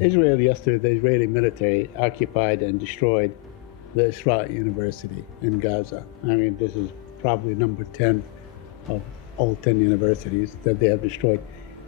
Israel yesterday, the Israeli military occupied and destroyed the Israel University in Gaza. I mean, this is probably number 10 of all 10 universities that they have destroyed.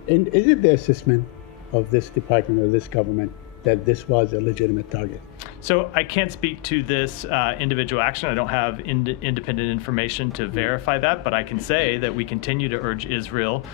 And is it the assessment of this department or this government that this was a legitimate target? So I can't speak to this individual action. I don't have independent information to verify that, but I can say that we continue to urge Israel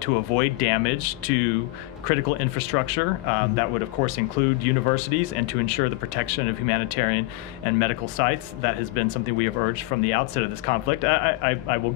to avoid damage to critical infrastructure. That would, of course, include universities, and to ensure the protection of humanitarian and medical sites. That has been something we have urged from the outset of this conflict. I will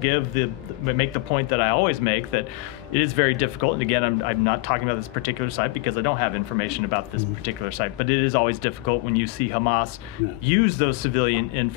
make the point that I always make, that it is very difficult, and again, I'm not talking about this particular site because I don't have information about this particular site, but it is always difficult when you see Hamas use those civilian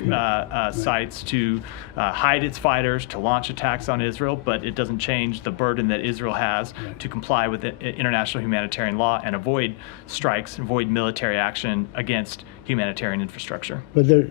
sites to hide its fighters, to launch attacks on Israel, but it doesn't change the burden that Israel has to comply with international humanitarian law and avoid strikes, avoid military action against humanitarian infrastructure. But there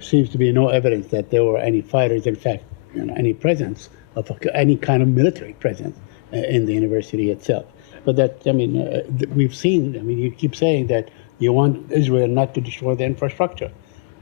seems to be no evidence that there were any fighters, in fact, any presence of any kind of military presence in the university itself. But that, we've seen, you keep saying that you want Israel not to destroy the infrastructure.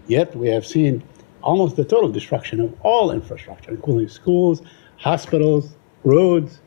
Yet we have seen almost the total destruction of all infrastructure, including schools, hospitals, roads,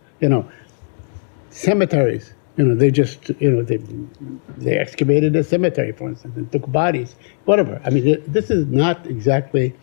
cemeteries. They just, they excavated a cemetery, for instance, and took bodies, whatever. This is not exactly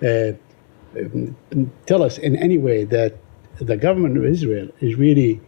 tell us in any way that the government of Israel is really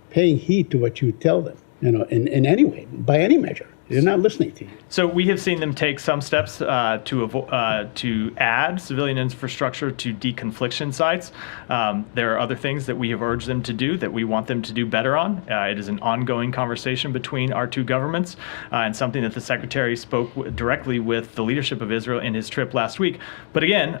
paying heed to what you tell them, in any way, by any measure. They're not listening to you. So we have seen them take some steps to add civilian infrastructure to deconfliction sites. There are other things that we have urged them to do that we want them to do better on. It is an ongoing conversation between our two governments, and something that the Secretary spoke directly with the leadership of Israel in his trip last week. But again,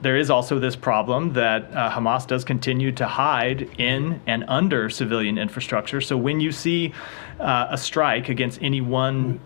there is also this problem that Hamas does continue to hide in and under civilian infrastructure. So when you see a strike against any one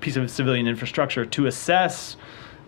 piece of civilian infrastructure, to assess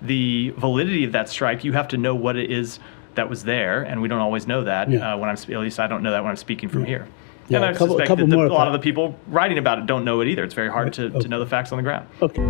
the validity of that strike, you have to know what it is that was there, and we don't always know that. At least I don't know that when I'm speaking from here. Yeah, and I suspect that a lot of the people writing about it don't know it either. It's very hard to know the facts on the ground. Okay.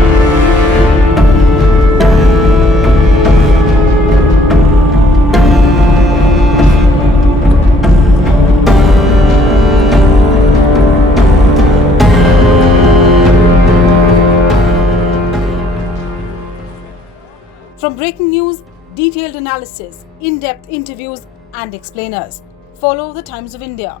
From breaking news, detailed analysis, in-depth interviews and explainers, follow the Times of India.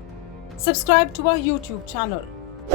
Subscribe to our YouTube channel.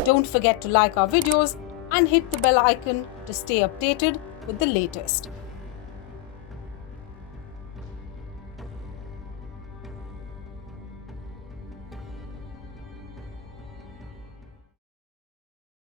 Don't forget to like our videos and hit the bell icon to stay updated with the latest.